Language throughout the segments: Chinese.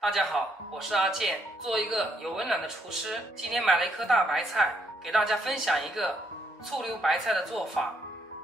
大家好，我是阿健，做一个有温暖的厨师。今天买了一颗大白菜，给大家分享一个醋溜白菜的做法，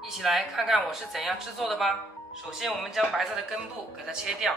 一起来看看我是怎样制作的吧。首先我们将白菜的根部给它切掉，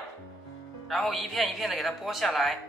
然后一片一片的给它剥下来。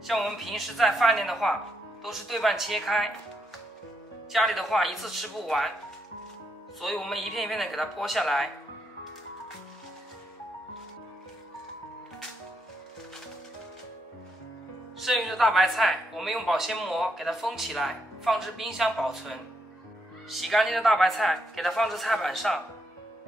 像我们平时在饭店的话，都是对半切开，家里的话一次吃不完，所以我们一片一片的给它剥下来。剩余的大白菜，我们用保鲜膜给它封起来，放置冰箱保存。洗干净的大白菜给它放置菜板上，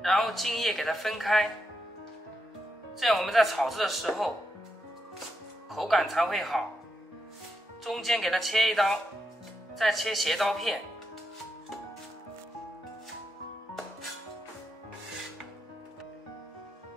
然后茎叶给它分开，这样我们在炒制的时候口感才会好。中间给它切一刀，再切斜刀片。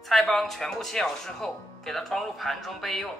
菜帮全部切好之后，给它装入盘中备用。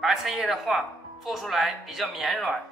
白菜叶的话，做出来比较绵软，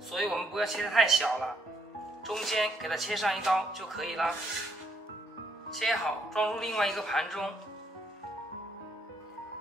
所以我们不要切得太小了，中间给它切上一刀就可以了。切好，装入另外一个盘中。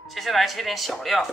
接下来切点小料，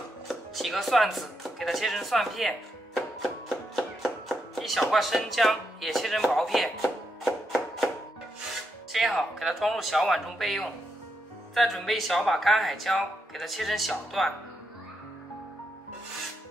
几个蒜子，给它切成蒜片；一小块生姜，也切成薄片。切好，给它装入小碗中备用。再准备一小把干海椒，给它切成小段。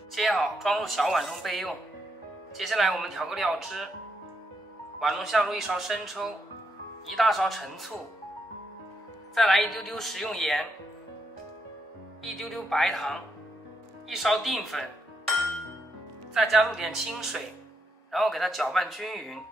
切好，装入小碗中备用。接下来我们调个料汁，碗中下入1勺生抽，1大勺陈醋，再来一丢丢食用盐，1丢丢白糖，1勺淀粉，再加入点清水，然后给它搅拌均匀。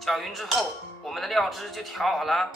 搅匀之后，我们的料汁就调好了，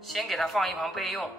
先给它放一旁备用。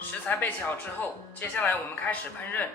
食材备齐好之后，接下来我们开始烹饪。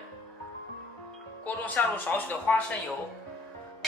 锅中下入少许的花生油，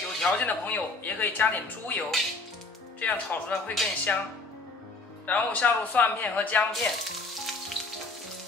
有条件的朋友也可以加点猪油，这样炒出来会更香。然后下入蒜片和姜片，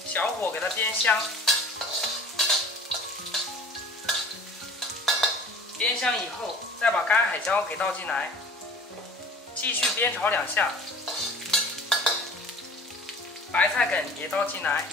小火给它煸香。煸香以后，再把干海椒给倒进来，继续煸炒2下。白菜梗也倒进来。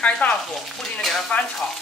开大火，不停地给它翻炒，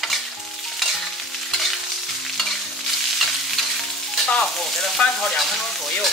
大火给它翻炒2分钟左右，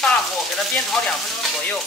大火给它煸炒2分钟左右，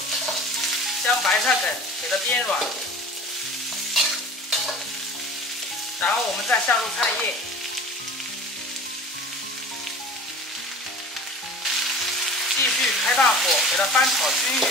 将白菜梗给它煸软，然后我们再下入菜叶，继续开大火给它翻炒均匀。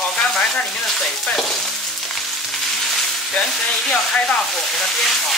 炒干白菜里面的水分，全程一定要开大火给它煸炒。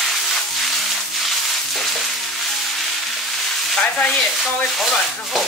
白菜叶稍微炒软之后，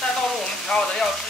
再倒入我们调好的料汁，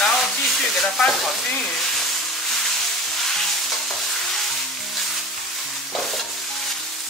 然后继续给它翻炒均匀。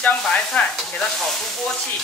将白菜给它炒出锅气，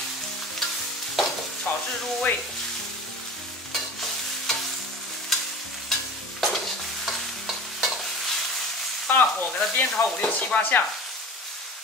炒至入味，大火给它煸炒5、6、7、8下，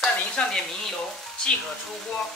再淋上点明油即可出锅。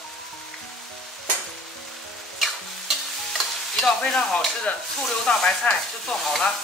一道非常好吃的醋溜大白菜就做好了，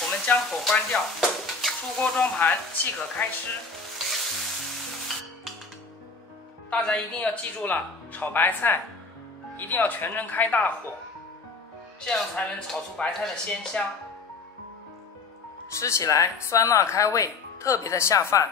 我们将火关掉，出锅装盘即可开吃。大家一定要记住了，炒白菜一定要全程开大火，这样才能炒出白菜的鲜香。吃起来酸辣开胃，特别的下饭。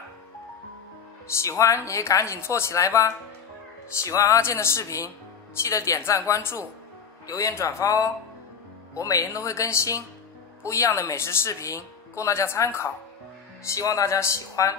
喜欢也赶紧做起来吧！喜欢阿健的视频，记得点赞、关注、留言、转发哦。我每天都会更新不一样的美食视频，供大家参考。希望大家喜欢。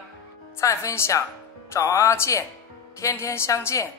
再分享，找阿健，天天相见。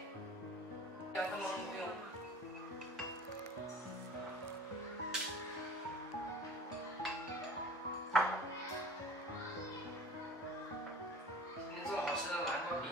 今天做好吃的南瓜饼、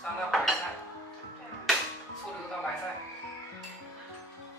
酸辣白菜、醋溜大白菜，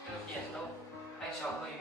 这个扁豆，还有小河鱼。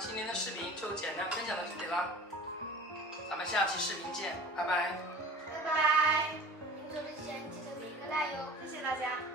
今天的视频就简单分享到这里啦，咱们下期视频见，拜拜。拜拜。临走之前记得点一个赞哟，谢谢大家。